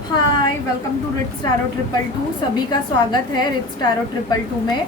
Hi, welcome to Rits tarot 222। सभी का स्वागत है रिट्स टैरो 222 में।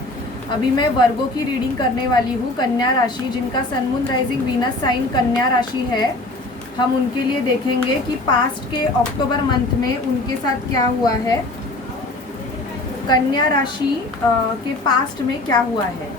अभी मैं वर्गो की रीडिंग करने वाली हूँ, कन्या राशि, जिनका sun moon rising Venus sign कन्या राशि है। हम उनके लिए देखेंगे कि पास्ट के अक्टूबर मंथ में उनके साथ क्या हुआ है, कन्या राशि के पास्ट में क्या हुआ है।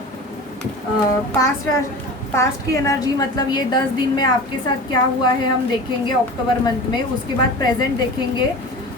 पास्ट की एनर्जी मतलब ये 10 दिन में आपके साथ क्या हुआ है हम देखेंगे अक्टूबर मंथ में। उसके बाद प्रेजेंट देखेंगे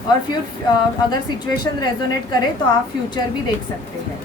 और फिर अगर सिचुएशन रेजोनेट करे तो आप फ्यूचर भी देख सकते हैं।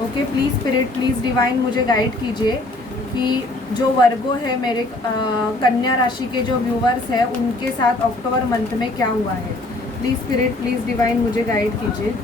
Okay, please spirit, please divine मुझे गाइड कीजिए कि जो वर्गो है मेरे कन्या राशि के जो व्यूवर्स हैं उनके साथ अक्टूबर मंथ में क्या हुआ है। प्लीज़ स्पिरिट, प्लीज़ डिवाइन मुझे गाइड कीजिए।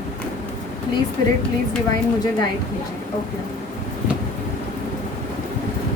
प्लीज़ स्पिरिट, प्लीज़ डिवाइन मुझे गाइड कीजिए। Okay,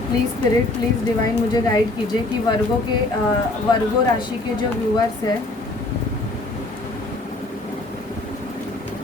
please spirit, please divine मुझे गाइड कीजिए कि वर्गो राशि के जो व्यूवर्स है,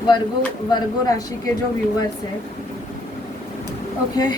वर्गो राशि के जो व्यूवर्स है। ओके,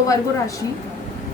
वर्गो राशि,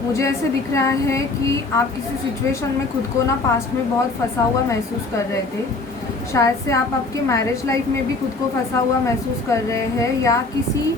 मुझे ऐसे दिख रहा है कि आप किसी सिचुएशन में खुद को ना पास्ट में बहुत फंसा हुआ महसूस कर रहे थे। शायद से आप आपके मैरिज लाइफ में भी खुद को फंसा हुआ महसूस कर रहे हैं, या किसी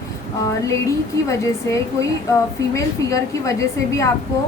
लेडी की वजह से, कोई फीमेल फिगर की वजह से भी आपको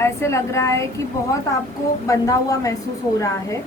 ऐसे लग रहा है कि बहुत आपको बंधा हुआ महसूस हो रहा है।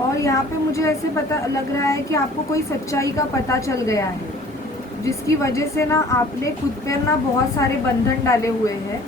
और यहाँ पे मुझे ऐसे पता लग रहा है कि आपको कोई सच्चाई का पता चल गया है, जिसकी वजह से ना आपने खुद पर ना बहुत सारे बंधन डाले हुए हैं।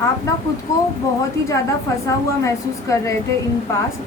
आप ना खुद को बहुत ही ज़्यादा फंसा हुआ महसूस कर रहे थे इन पास्ट,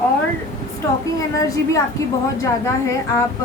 और स्टॉकिंग एनर्जी भी आपकी बहुत ज़्यादा है। आप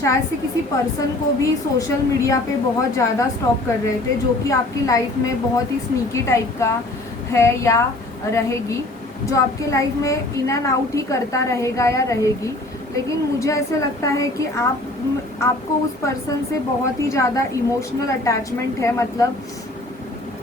शायद से किसी पर्सन को भी सोशल मीडिया पे बहुत ज़्यादा स्टॉक कर रहे थे, जो कि आपकी लाइफ में बहुत ही स्नीकी टाइप का है या रहेगी, जो आपके लाइफ में इन एंड आउट ही करता रहेगा या रहेगी। लेकिन मुझे ऐसे लगता है कि आपको उस पर्सन से बहुत ही ज़्यादा इमोशनल अटैचमेंट है। मतलब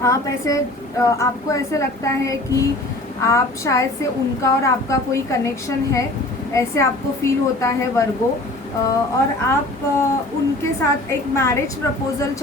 आपको ऐसे लगता है कि आप शायद से उनका और आपका कोई कनेक्शन है, ऐसे आपको फील होता है वर्गो। और आप उनके साथ एक मैरिज प्रपोजल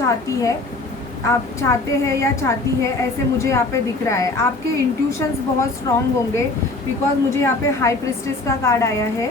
आप चाहते हैं या चाहती है, ऐसे मुझे यहाँ पे दिख रहा है। आपके इंट्यूशंस बहुत स्ट्रॉन्ग होंगे, बिकॉज मुझे यहाँ पे हाई प्रिस्टेस का कार्ड आया है।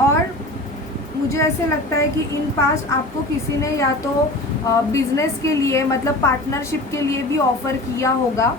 और मुझे ऐसे लगता है कि इन पास्ट आपको किसी ने या तो बिजनेस के लिए, मतलब पार्टनरशिप के लिए भी ऑफ़र किया होगा।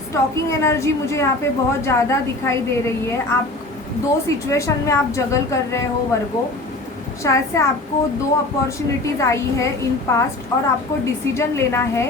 स्टॉकिंग एनर्जी मुझे यहाँ पे बहुत ज़्यादा दिखाई दे रही है। आप दो सिचुएशन में आप जगल कर रहे हो वर्गो। शायद से आपको दो अपॉर्चुनिटीज़ आई है इन पास्ट, और आपको डिसीजन लेना है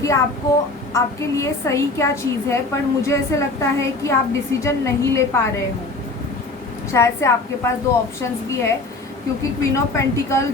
कि आपके लिए सही क्या चीज़ है। पर मुझे ऐसे लगता है कि आप डिसीजन नहीं ले पा रहे हो। शायद से आपके पास दो ऑप्शंस भी है, क्योंकि queen of pentacle,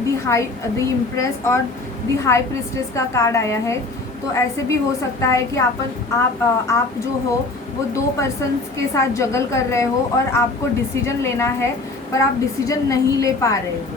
the impress और द हाई प्रिस्टेस का कार्ड आया है। तो ऐसे भी हो सकता है कि आप जो हो वो दो पर्सन्स के साथ जगल कर रहे हो और आपको डिसीजन लेना है, पर आप डिसीजन नहीं ले पा रहे हो,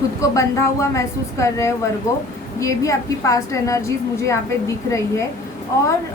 खुद को बंधा हुआ महसूस कर रहे हो वर्गो। ये भी आपकी पास्ट एनर्जीज मुझे यहाँ पे दिख रही है। और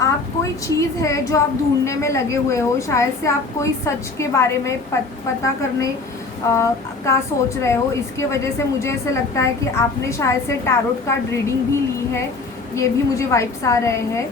आप कोई चीज़ है जो आप ढूंढने में लगे हुए हो। शायद से आप कोई सच के बारे में पता करने का सोच रहे हो। इसके वजह से मुझे ऐसे लगता है कि आपने शायद से टैरोट कार्ड रीडिंग भी ली है। ये भी मुझे वाइब्स आ रहे हैं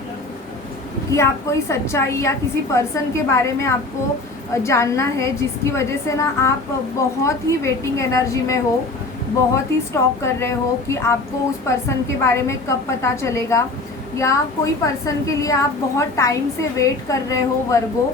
कि आप कोई सच्चाई या किसी पर्सन के बारे में आपको जानना है, जिसकी वजह से ना आप बहुत ही वेटिंग एनर्जी में हो, बहुत ही स्टॉक कर रहे हो कि आपको उस पर्सन के बारे में कब पता चलेगा, या कोई पर्सन के लिए आप बहुत टाइम से वेट कर रहे हो वर्गो।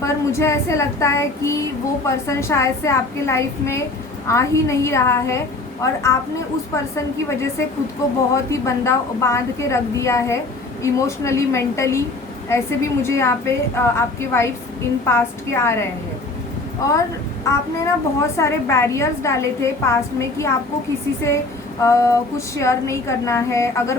पर मुझे ऐसे लगता है कि वो पर्सन शायद से आपके लाइफ में आ ही नहीं रहा है, और आपने उस पर्सन की वजह से खुद को बहुत ही बांध के रख दिया है, इमोशनली, मेंटली। ऐसे भी मुझे यहाँ पे आपके वाइब्स इन पास्ट के आ रहे हैं। और आपने ना बहुत सारे बैरियर्स डाले थे पास्ट में कि आपको किसी से कुछ शेयर नहीं करना है। अगर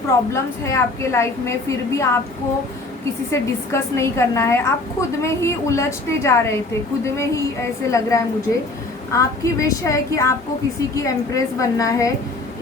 प्रॉब्लम्स है आपके लाइफ में, फिर भी आपको किसी से डिस्कस नहीं करना है। आप खुद में ही उलझते जा रहे थे, खुद में ही ऐसे लग रहा है मुझे। आपकी विश है कि आपको किसी की एम्प्रेस बनना है,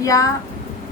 या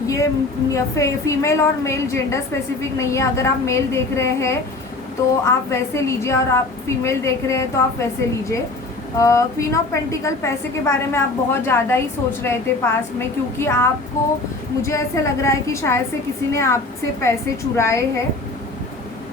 ये फीमेल और मेल जेंडर स्पेसिफिक नहीं है। अगर आप मेल देख रहे हैं तो आप वैसे लीजिए, और आप फीमेल देख रहे हैं तो आप वैसे लीजिए। क्वीन ऑफ पेंटिकल, पैसे के बारे में आप बहुत ज़्यादा ही सोच रहे थे पास्ट में, क्योंकि आपको, मुझे ऐसे लग रहा है कि शायद से किसी ने आपसे पैसे चुराए हैं,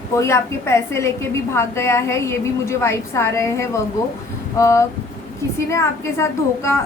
कोई आपके पैसे लेके भी भाग गया है, ये भी मुझे वाइब्स आ रहे हैं वर्गो। किसी ने आपके साथ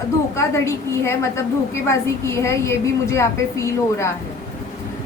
धोखाधड़ी की है, मतलब धोखेबाजी की है, ये भी मुझे यहाँ पे फील हो रहा है।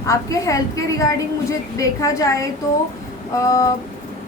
आपके हेल्थ के रिगार्डिंग मुझे देखा जाए तो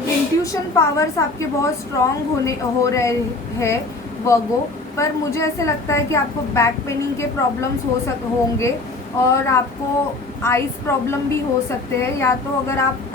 इंट्यूशन पावर्स आपके बहुत स्ट्रॉन्ग हो रहे हैं वर्गो, पर मुझे ऐसे लगता है कि आपको बैक पेनिंग के प्रॉब्लम्स होंगे, और आपको आइस प्रॉब्लम भी हो सकते हैं, या तो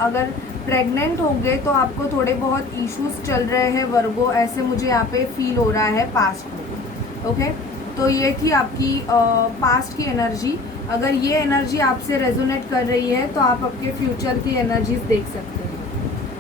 अगर प्रेग्नेंट होंगे तो आपको थोड़े बहुत इश्यूज चल रहे हैं वर्गो, ऐसे मुझे यहाँ पे फील हो रहा है पास्ट में। ओके, तो ये थी आपकी पास्ट की एनर्जी। अगर ये एनर्जी आपसे रेजोनेट कर रही है तो आप आपके फ्यूचर की एनर्जीज देख सकते हैं।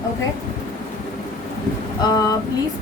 Okay, please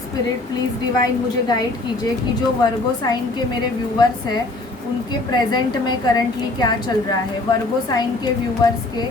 spirit please divine मुझे गाइड कीजिए कि जो वर्गो साइन के मेरे व्यूवर्स हैं उनके प्रेजेंट में करंटली क्या चल रहा है। वर्गो साइन के व्यूवर्स के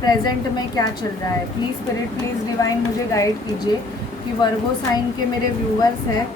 प्रेजेंट में क्या चल रहा है। प्लीज़ स्पिरिट प्लीज़ डिवाइन मुझे गाइड कीजिए कि वर्गो साइन के मेरे व्यूवर्स हैं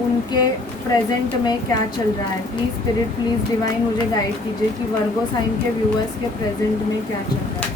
उनके प्रेजेंट में क्या चल रहा है। प्लीज़ स्पिरिट प्लीज़ डिवाइन मुझे गाइड कीजिए कि वर्गो साइन के व्यूवर्स के प्रेजेंट में क्या चल रहा है।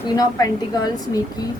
क्वीन ऑफ पेंटिकल्स, निकी,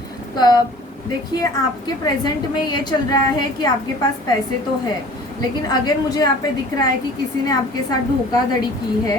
देखिए आपके प्रेजेंट में ये चल रहा है कि आपके पास पैसे तो है, लेकिन अगर मुझे यहाँ पे दिख रहा है कि किसी ने आपके साथ धोखाधड़ी की है।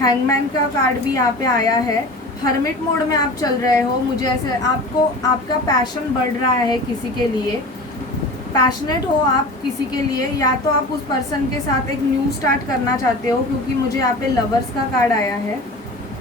हैंगमैन का कार्ड भी यहाँ पे आया है। हर्मिट मोड में आप चल रहे हो, मुझे ऐसे आपका पैशन बढ़ रहा है किसी के लिए, पैशनेट हो आप किसी के लिए, या तो आप उस पर्सन के साथ एक न्यू स्टार्ट करना चाहते हो, क्योंकि मुझे यहाँ पे लवर्स का कार्ड आया है,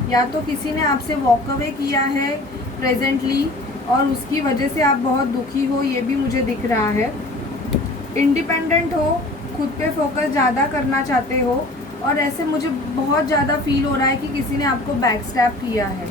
या तो किसी ने आपसे वॉक अवे किया है प्रेजेंटली और उसकी वजह से आप बहुत दुखी हो, ये भी मुझे दिख रहा है। इंडिपेंडेंट हो, खुद पे फोकस ज़्यादा करना चाहते हो, और ऐसे मुझे बहुत ज़्यादा फील हो रहा है कि किसी ने आपको बैकस्टैप किया है।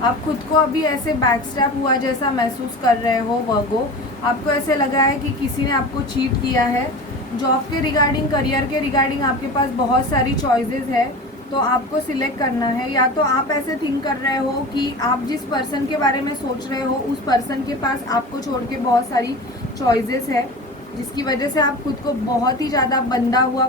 आप खुद को अभी ऐसे बैकस्टैप हुआ जैसा महसूस कर रहे हो वर्गो। आपको ऐसे लगा है कि किसी ने आपको चीट किया है। जॉब के रिगार्डिंग, करियर के रिगार्डिंग आपके पास बहुत सारी चॉइसेस है, तो आपको सिलेक्ट करना है। या तो आप ऐसे थिंक कर रहे हो कि आप जिस पर्सन के बारे में सोच रहे हो उस पर्सन के पास आपको छोड़ के बहुत सारी चॉइसेस है, जिसकी वजह से आप खुद को बहुत ही ज़्यादा बंधा हुआ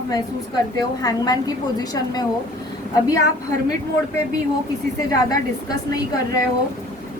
महसूस करते हो, हैंगमैन की पोजीशन में हो। अभी आप हर्मिट मोड पे भी हो, किसी से ज़्यादा डिस्कस नहीं कर रहे हो,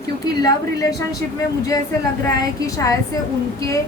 क्योंकि लव रिलेशनशिप में मुझे ऐसे लग रहा है कि शायद से उनके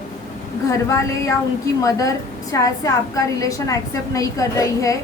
घर वाले या उनकी मदर शायद से आपका रिलेशन एक्सेप्ट नहीं कर रही है,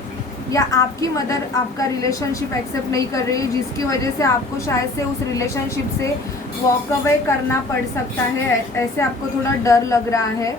या आपकी मदर आपका रिलेशनशिप एक्सेप्ट नहीं कर रही है, जिसकी वजह से आपको शायद से उस रिलेशनशिप से वॉक अवे करना पड़ सकता है। ऐसे आपको थोड़ा डर लग रहा है।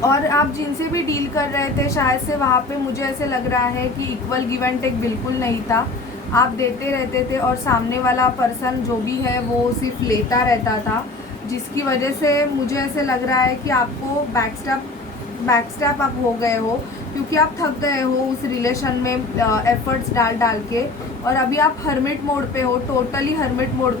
और आप जिनसे भी डील कर रहे थे शायद से वहाँ पे मुझे ऐसे लग रहा है कि इक्वल गिव एंड टेक बिल्कुल नहीं था। आप देते रहते थे और सामने वाला पर्सन जो भी है वो सिर्फ लेता रहता था, जिसकी वजह से मुझे ऐसे लग रहा है कि आपको बैकस्टैप आप हो गए हो, क्योंकि आप थक गए हो उस रिलेशन में एफर्ट्स डाल के, और अभी आप हर्मिट मोड पे हो, टोटली हर्मिट मोड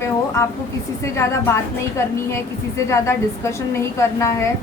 पे हो। आपको किसी से ज़्यादा बात नहीं करनी है, किसी से ज़्यादा डिस्कशन नहीं करना है,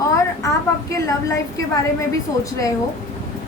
और आप आपके लव लाइफ के बारे में भी सोच रहे हो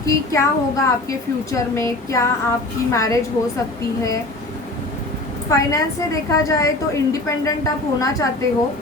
कि क्या होगा आपके फ्यूचर में, क्या आपकी मैरिज हो सकती है। फाइनेंस से देखा जाए तो इंडिपेंडेंट आप होना चाहते हो,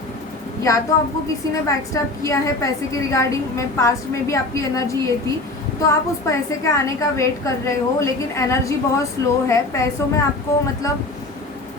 या तो आपको किसी ने बैकस्टैप किया है पैसे के रिगार्डिंग में, पास्ट में भी आपकी एनर्जी ये थी, तो आप उस पैसे के आने का वेट कर रहे हो, लेकिन एनर्जी बहुत स्लो है। पैसों में आपको मतलब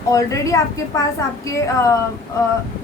ऑलरेडी आपके पास आपके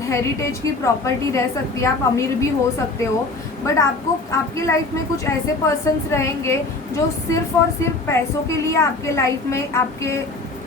हेरिटेज की प्रॉपर्टी रह सकती है, आप अमीर भी हो सकते हो, बट आपको आपकी लाइफ में कुछ ऐसे पर्सन्स रहेंगे जो सिर्फ और सिर्फ पैसों के लिए आपके लाइफ में आपके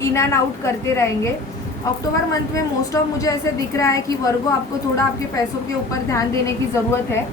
इन एंड आउट करते रहेंगे। अक्टूबर मंथ में मोस्ट ऑफ मुझे ऐसे दिख रहा है कि वर्गो आपको थोड़ा आपके पैसों के ऊपर ध्यान देने की ज़रूरत है,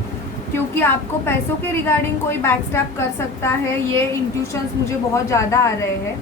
क्योंकि आपको पैसों के रिगार्डिंग कोई बैकस्टैप कर सकता है, ये इंट्यूशंस मुझे बहुत ज़्यादा आ रहे हैं।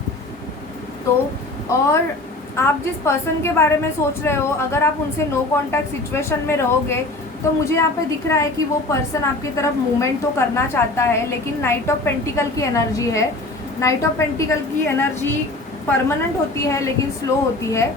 तो और आप जिस पर्सन के बारे में सोच रहे हो, अगर आप उनसे नो कॉन्टैक्ट सिचुएशन में रहोगे तो मुझे यहाँ पे दिख रहा है कि वो पर्सन आपकी तरफ मूवमेंट तो करना चाहता है, लेकिन नाइट ऑफ पेंटिकल की एनर्जी है। नाइट ऑफ पेंटिकल की एनर्जी परमानेंट होती है लेकिन स्लो होती है।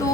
तो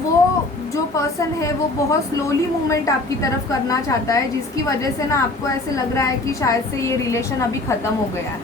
वो जो पर्सन है वो बहुत स्लोली मूवमेंट आपकी तरफ करना चाहता है, जिसकी वजह से ना आपको ऐसे लग रहा है कि शायद से ये रिलेशन अभी ख़त्म हो गया है।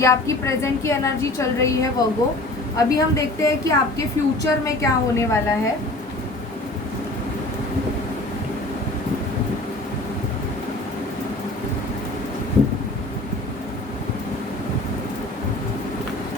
ये आपकी प्रेजेंट की एनर्जी चल रही है वर्गो। अभी हम देखते हैं कि आपके फ्यूचर में क्या होने वाला है।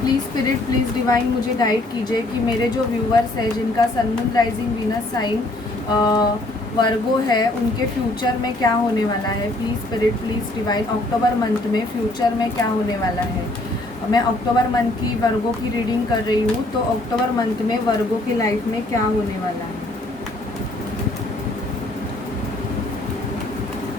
प्लीज़ स्पिरिट, प्लीज़ डिवाइन मुझे गाइड कीजिए कि मेरे जो व्यूवर्स हैं जिनका sun moon rising Venus sign Virgo है, उनके फ्यूचर में क्या होने वाला है। Please spirit, please divine, October month में फ्यूचर में क्या होने वाला है। मैं अक्टूबर मंथ की वर्गो की रीडिंग कर रही हूँ, तो अक्टूबर मंथ में वर्गो की लाइफ में क्या होने वाला है।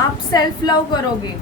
आप सेल्फ लव करोगे,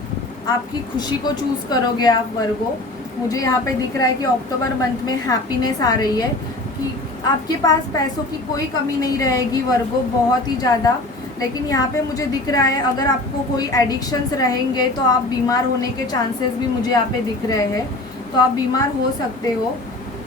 आपकी खुशी को चूज़ करोगे आप वर्गो। मुझे यहाँ पे दिख रहा है कि अक्टूबर मंथ में हैप्पीनेस आ रही है, कि आपके पास पैसों की कोई कमी नहीं रहेगी वर्गो, बहुत ही ज़्यादा। लेकिन यहाँ पे मुझे दिख रहा है अगर आपको कोई एडिक्शंस रहेंगे तो आप बीमार होने के चांसेस भी मुझे यहाँ पे दिख रहे हैं, तो आप बीमार हो सकते हो।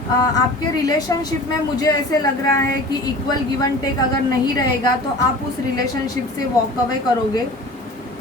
आपके रिलेशनशिप में मुझे ऐसे लग रहा है कि इक्वल गिव एंड टेक अगर नहीं रहेगा तो आप उस रिलेशनशिप से वॉक अवे करोगे,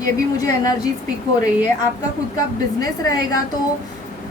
ये भी मुझे एनर्जी स्पीक हो रही है। आपका खुद का बिजनेस रहेगा तो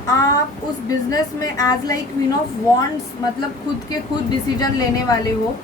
आप उस बिजनेस में as like queen of wands, मतलब खुद के खुद डिसीजन लेने वाले हो।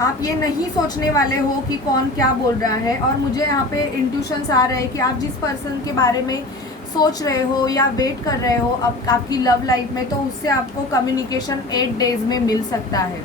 आप ये नहीं सोचने वाले हो कि कौन क्या बोल रहा है। और मुझे यहाँ पे इंट्यूशंस आ रहे हैं कि आप जिस पर्सन के बारे में सोच रहे हो या वेट कर रहे हो आपकी लव लाइफ में, तो उससे आपको कम्युनिकेशन 8 डेज में मिल सकता है।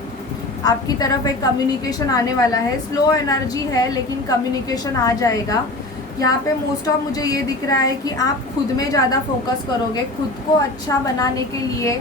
आपकी तरफ एक कम्युनिकेशन आने वाला है, स्लो एनर्जी है लेकिन कम्युनिकेशन आ जाएगा। यहाँ पे मोस्ट ऑफ मुझे ये दिख रहा है कि आप खुद में ज़्यादा फोकस करोगे, खुद को अच्छा बनाने के लिए,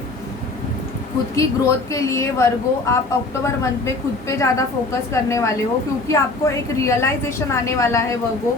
खुद की ग्रोथ के लिए वर्गो। आप अक्टूबर मंथ में खुद पे ज़्यादा फोकस करने वाले हो, क्योंकि आपको एक रियलाइजेशन आने वाला है वर्गो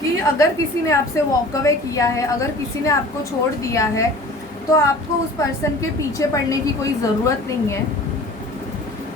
कि अगर किसी ने आपसे वॉक अवे किया है, अगर किसी ने आपको छोड़ दिया है, तो आपको उस पर्सन के पीछे पड़ने की कोई ज़रूरत नहीं है,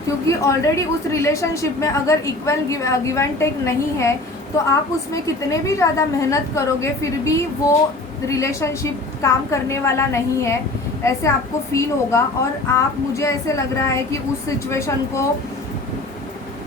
क्योंकि ऑलरेडी उस रिलेशनशिप में अगर इक्वल गिव एंड टेक नहीं है तो आप उसमें कितने भी ज़्यादा मेहनत करोगे फिर भी वो रिलेशनशिप काम करने वाला नहीं है, ऐसे आपको फील होगा। और आप, मुझे ऐसे लग रहा है कि उस सिचुएशन को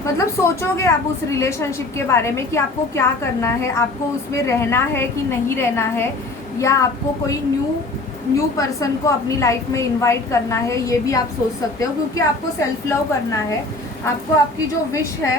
मतलब सोचोगे आप उस रिलेशनशिप के बारे में कि आपको क्या करना है, आपको उसमें रहना है कि नहीं रहना है, या आपको कोई न्यू पर्सन को अपनी लाइफ में इनवाइट करना है, ये भी आप सोच सकते हो। क्योंकि आपको सेल्फ लव करना है, आपको आपकी जो विश है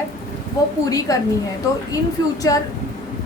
वो पूरी करनी है। तो इन फ्यूचर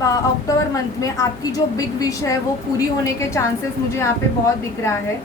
अक्टूबर मंथ में आपकी जो बिग विश है वो पूरी होने के चांसेस मुझे यहाँ पे बहुत दिख रहा है।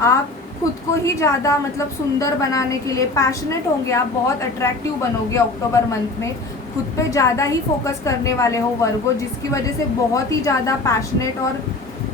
आप खुद को ही ज़्यादा मतलब सुंदर बनाने के लिए पैशनेट होंगे, आप बहुत अट्रैक्टिव बनोगे अक्टूबर मंथ में, खुद पे ज़्यादा ही फोकस करने वाले हो वर्गो, जिसकी वजह से बहुत ही ज़्यादा पैशनेट, और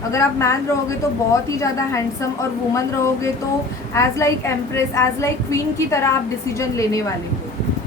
अगर आप मैन रहोगे तो बहुत ही ज़्यादा हैंडसम, और वुमन रहोगे तो as like empress, as like queen की तरह आप डिसीजन लेने वाले हो।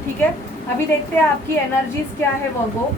ठीक है, अभी देखते हैं आपकी एनर्जीज क्या है वर्गो।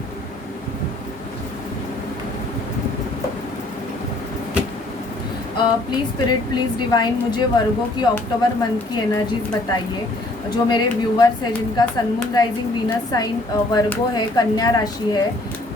प्लीज़ स्पिरिट, प्लीज़ डिवाइन मुझे वर्गो की अक्टूबर मंथ की एनर्जीज बताइए। जो मेरे व्यूवर्स हैं जिनका sun moon rising Venus sign Virgo है, कन्या राशि है,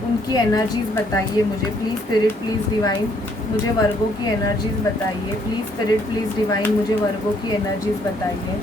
उनकी एनर्जीज बताइए मुझे। प्लीज़ स्पिरिट, प्लीज़ डिवाइन मुझे वर्गो की एनर्जीज बताइए। प्लीज़ स्पिरिट, प्लीज़ डिवाइन मुझे वर्गो की एनर्जीज बताइए।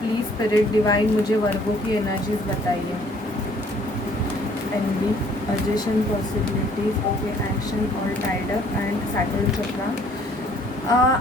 प्लीज़ स्पिरिट डिवाइन मुझे वर्गो की एनर्जीज बताइए। एनबी अजेशन possibilities of a action all tied up and Saturn chakra.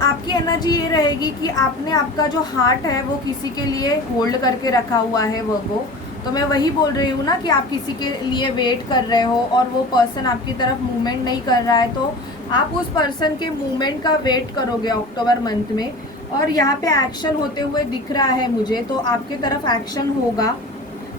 आपकी एनर्जी ये रहेगी कि आपने आपका जो हार्ट है वो किसी के लिए होल्ड करके रखा हुआ है वर्गो। तो मैं वही बोल रही हूँ ना कि आप किसी के लिए वेट कर रहे हो और वो पर्सन आपकी तरफ मूवमेंट नहीं कर रहा है, तो आप उस पर्सन के मूवमेंट का वेट करोगे अक्टूबर मंथ में। और यहाँ पे एक्शन होते हुए दिख रहा है मुझे, तो आपके तरफ एक्शन होगा,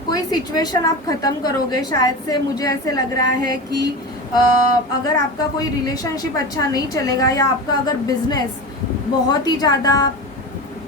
कोई सिचुएशन आप ख़त्म करोगे। शायद से मुझे ऐसे लग रहा है कि अगर आपका कोई रिलेशनशिप अच्छा नहीं चलेगा, या आपका अगर बिजनेस बहुत ही ज़्यादा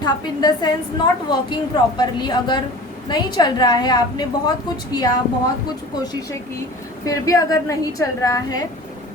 ठप in the sense not working properly, अगर नहीं चल रहा है, आपने बहुत कुछ किया, बहुत कुछ कोशिशें की, फिर भी अगर नहीं चल रहा है,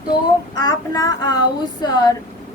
तो आप ना उस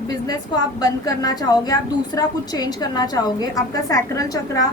बिजनेस को आप बंद करना चाहोगे, आप दूसरा कुछ चेंज करना चाहोगे। आपका सैक्रल चक्रा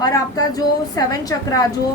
और आपका जो 7 चक्रा जो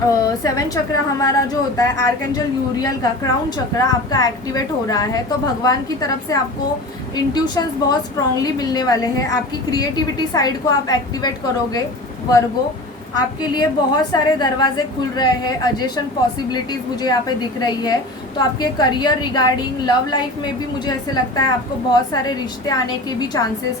सेवन चक्र हमारा जो होता है आर्कएंजल यूरियल का क्राउन चक्र आपका एक्टिवेट हो रहा है। तो भगवान की तरफ से आपको इंट्यूशंस बहुत स्ट्रांगली मिलने वाले हैं। आपकी क्रिएटिविटी साइड को आप एक्टिवेट करोगे वर्गो। आपके लिए बहुत सारे दरवाजे खुल रहे हैं, अजेशन पॉसिबिलिटीज़ मुझे यहाँ पे दिख रही है। तो आपके करियर रिगार्डिंग लव लाइफ में भी मुझे ऐसे लगता है आपको बहुत सारे रिश्ते आने के भी चांसेस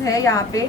है। यहाँ पे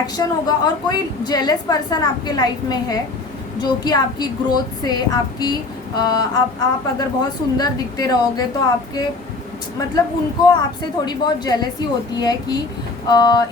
एक्शन होगा और कोई जेलस पर्सन आपके लाइफ में है जो कि आपकी ग्रोथ से आपकी आप अगर बहुत सुंदर दिखते रहोगे तो आपके मतलब उनको आपसे थोड़ी बहुत जेलसी होती है कि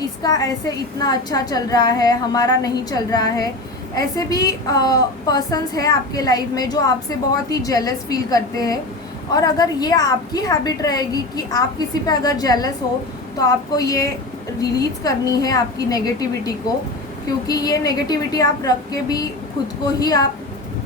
इसका ऐसे इतना अच्छा चल रहा है, हमारा नहीं चल रहा है। ऐसे भी पर्सन्स हैं आपके लाइफ में जो आपसे बहुत ही जेलस फील करते हैं। और अगर ये आपकी हैबिट रहेगी कि आप किसी पे अगर जेलस हो तो आपको ये रिलीज़ करनी है आपकी नेगेटिविटी को, क्योंकि ये नेगेटिविटी आप रख के भी खुद को ही आप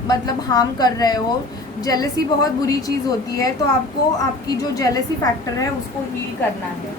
मतलब हार्म कर रहे हो। जेलसी बहुत बुरी चीज़ होती है, तो आपको आपकी जो जेलसी फैक्टर है उसको हील करना है।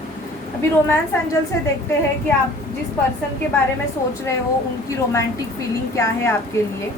अभी रोमांस एंजल से देखते हैं कि आप जिस पर्सन के बारे में सोच रहे हो उनकी रोमांटिक फीलिंग क्या है आपके लिए।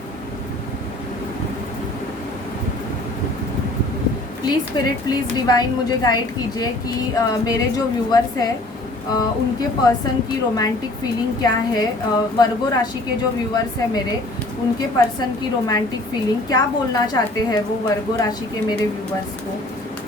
प्लीज़ स्पिरिट, प्लीज़ डिवाइन मुझे गाइड कीजिए कि मेरे जो व्यूअर्स हैं उनके पर्सन की रोमांटिक फीलिंग क्या है। वर्गो राशि के जो व्यूअर्स हैं मेरे, उनके पर्सन की रोमांटिक फीलिंग क्या बोलना चाहते हैं वो वर्गो राशि के मेरे व्यूअर्स को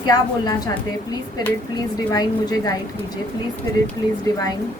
क्या बोलना चाहते हैं। प्लीज़ स्पिरिट, प्लीज़ डिवाइन मुझे गाइड कीजिए। प्लीज़ स्पिरिट, प्लीज़ डिवाइन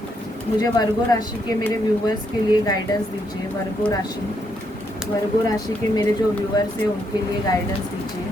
मुझे वर्गो राशि के मेरे व्यूअर्स के लिए गाइडेंस दीजिए। वर्गो राशि के मेरे जो व्यूअर्स हैं उनके लिए गाइडेंस दीजिए।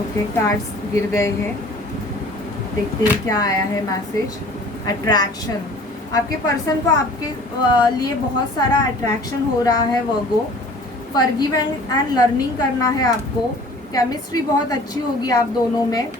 ओके, कार्ड्स गिर गए हैं, देखते हैं क्या आया है मैसेज। अट्रैक्शन, आपके पर्सन को आपके लिए बहुत सारा अट्रैक्शन हो रहा है वर्गो। फॉरगिव एंड लर्निंग करना है आपको। केमिस्ट्री बहुत अच्छी होगी आप दोनों में।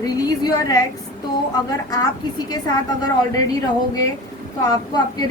रिलीज़ योर एक्स, तो अगर आप किसी के साथ अगर ऑलरेडी रहोगे तो आपको आपके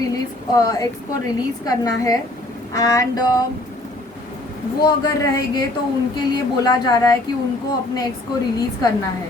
एक्स को रिलीज़ करना है। एंड वो अगर रहेंगे तो उनके लिए बोला जा रहा है कि उनको अपने एक्स को रिलीज़ करना है।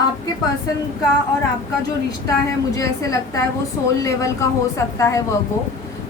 आपके पर्सन का और आपका जो रिश्ता है मुझे ऐसे लगता है वो सोल लेवल का हो सकता है वर्गो।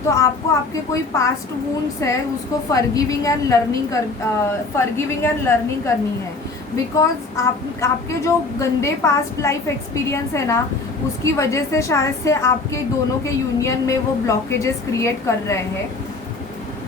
तो आपको आपके कोई पास्ट वूंड्स है उसको फॉरगिविंग एंड लर्निंग करनी है। बिकॉज आपके जो गंदे पास्ट लाइफ एक्सपीरियंस है ना, उसकी वजह से शायद से आपके दोनों के यूनियन में वो ब्लॉकेजेस क्रिएट कर रहे हैं।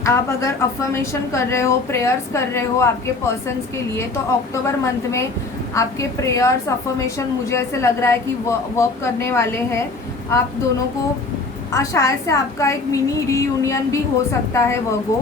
आप अगर अफर्मेशन कर रहे हो, प्रेयर्स कर रहे हो आपके पर्सन्स के लिए, तो अक्टूबर मंथ में आपके प्रेयर्स अफर्मेशन मुझे ऐसे लग रहा है कि वर्क करने वाले हैं। आप दोनों को शायद से आपका एक मिनी रीयूनियन भी हो सकता है वर्गो।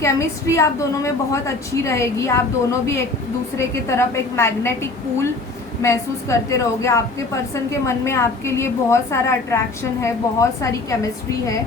केमिस्ट्री आप दोनों में बहुत अच्छी रहेगी। आप दोनों भी एक दूसरे की तरफ एक मैग्नेटिक पुल महसूस करते रहोगे। आपके पर्सन के मन में आपके लिए बहुत सारा अट्रैक्शन है, बहुत सारी केमिस्ट्री है।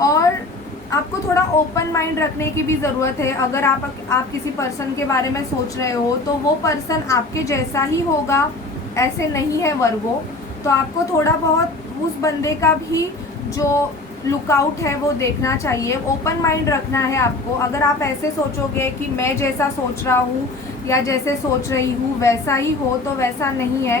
और आपको थोड़ा ओपन माइंड रखने की भी ज़रूरत है। अगर आप किसी पर्सन के बारे में सोच रहे हो तो वो पर्सन आपके जैसा ही होगा ऐसे नहीं है वर्गो। तो आपको थोड़ा बहुत उस बंदे का भी जो लुकआउट है वो देखना चाहिए। ओपन माइंड रखना है आपको। अगर आप ऐसे सोचोगे कि मैं जैसा सोच रहा हूँ या जैसे सोच रही हूँ वैसा ही हो, तो वैसा नहीं है,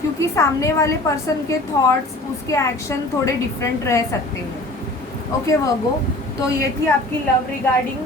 क्योंकि सामने वाले पर्सन के थॉट्स, उसके एक्शन थोड़े डिफरेंट रह सकते हैं। ओके वर्गो, तो ये थी आपकी लव रिगार्डिंग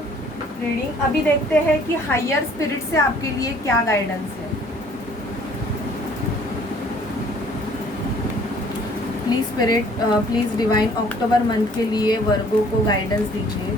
रीडिंग। अभी देखते हैं कि हायर स्पिरिट से आपके लिए क्या गाइडेंस है। Please spirit, please divine October month के लिए वर्गो को गाइडेंस दीजिए।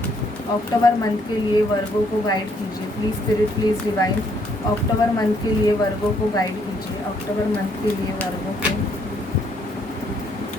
अक्टूबर मंथ के लिए वर्गो को गाइड कीजिए। Please spirit, please divine October month के लिए वर्गो को गाइड कीजिए। अक्टूबर मंथ के लिए वर्गो को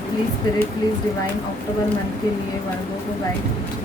please spirit, please divine October month के लिए वर्गो को गाइड कीजिए।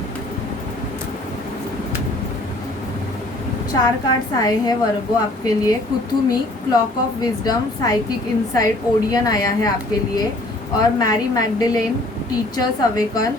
4 कार्ड्स आए हैं वर्गो आपके लिए। Kuthumi, cloak of wisdom, psychic insight, Odin आया है आपके लिए, और Mary Magdalene, teachers awaken,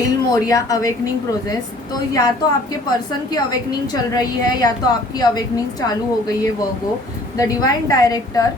El Morya, awakening process. तो या तो आपके पर्सन की अवेकनिंग चल रही है या तो आपकी अवेकनिंग चालू हो गई है Virgo. The divine director,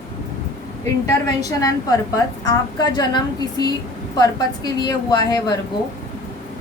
intervention and purpose, आपका जन्म किसी पर्पस के लिए हुआ है वर्गो।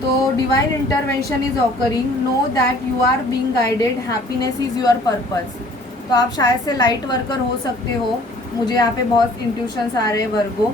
तो divine intervention is occurring, know that you are being guided, happiness is your purpose. तो आप शायद से लाइट वर्कर हो सकते हो, मुझे यहाँ पे बहुत इंट्यूशंस आ रहे हैं Virgo.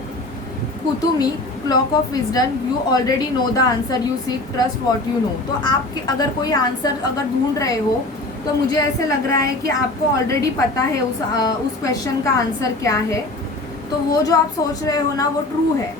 Kuthumi, cloak of wisdom, you already know the answer you seek, trust what you know. तो आपके अगर कोई आंसर अगर ढूंढ रहे हो तो मुझे ऐसे लग रहा है कि आपको ऑलरेडी पता है उस क्वेश्चन का आंसर क्या है, तो वो जो आप सोच रहे हो ना वो ट्रू है।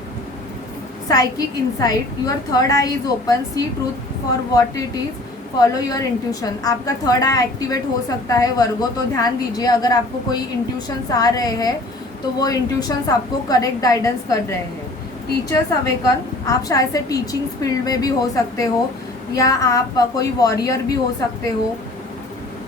Psychic insight, your third eye is open, see truth for what it is, follow your intuition. आपका थर्ड आई एक्टिवेट हो सकता है वर्गो, तो ध्यान दीजिए अगर आपको कोई इंट्यूशंस आ रहे हैं तो वो इंट्यूशंस आपको करेक्ट गाइडेंस कर रहे हैं। टीचर्स अवेकन, आप शायद से टीचिंग फील्ड में भी हो सकते हो, या आप कोई वॉरियर भी हो सकते हो,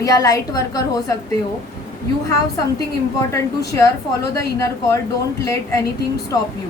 या लाइट वर्कर हो सकते हो। You have something important to share, follow the inner call, don't let anything stop you.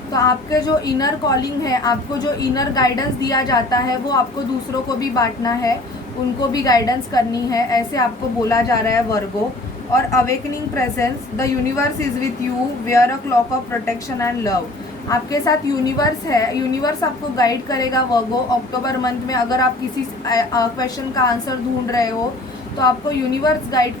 तो आपके जो इनर कॉलिंग है, आपको जो इनर गाइडेंस दिया जाता है वो आपको दूसरों को भी बांटना है, उनको भी गाइडेंस करनी है, ऐसे आपको बोला जा रहा है वर्गो। और awakening presence, the universe is with you, wear a cloak of protection and love. आपके साथ यूनिवर्स है, यूनिवर्स आपको गाइड करेगा वर्गो अक्टूबर मंथ में। अगर आप किसी क्वेश्चन का आंसर ढूंढ रहे हो तो आपको यूनिवर्स गाइड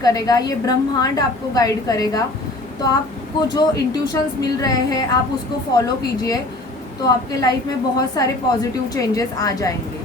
करेगा, ये ब्रह्मांड आपको गाइड करेगा। तो आपको जो इंट्यूशंस मिल रहे हैं आप उसको फॉलो कीजिए, तो आपके लाइफ में बहुत सारे पॉजिटिव चेंजेस आ जाएंगे।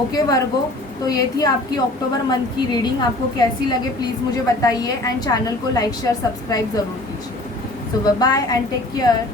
ओके वर्गो, तो ये थी आपकी अक्टूबर मंथ की रीडिंग। आपको कैसी लगे प्लीज़ मुझे बताइए, एंड चैनल को लाइक शेयर सब्सक्राइब ज़रूर कीजिए। So bye bye and take care.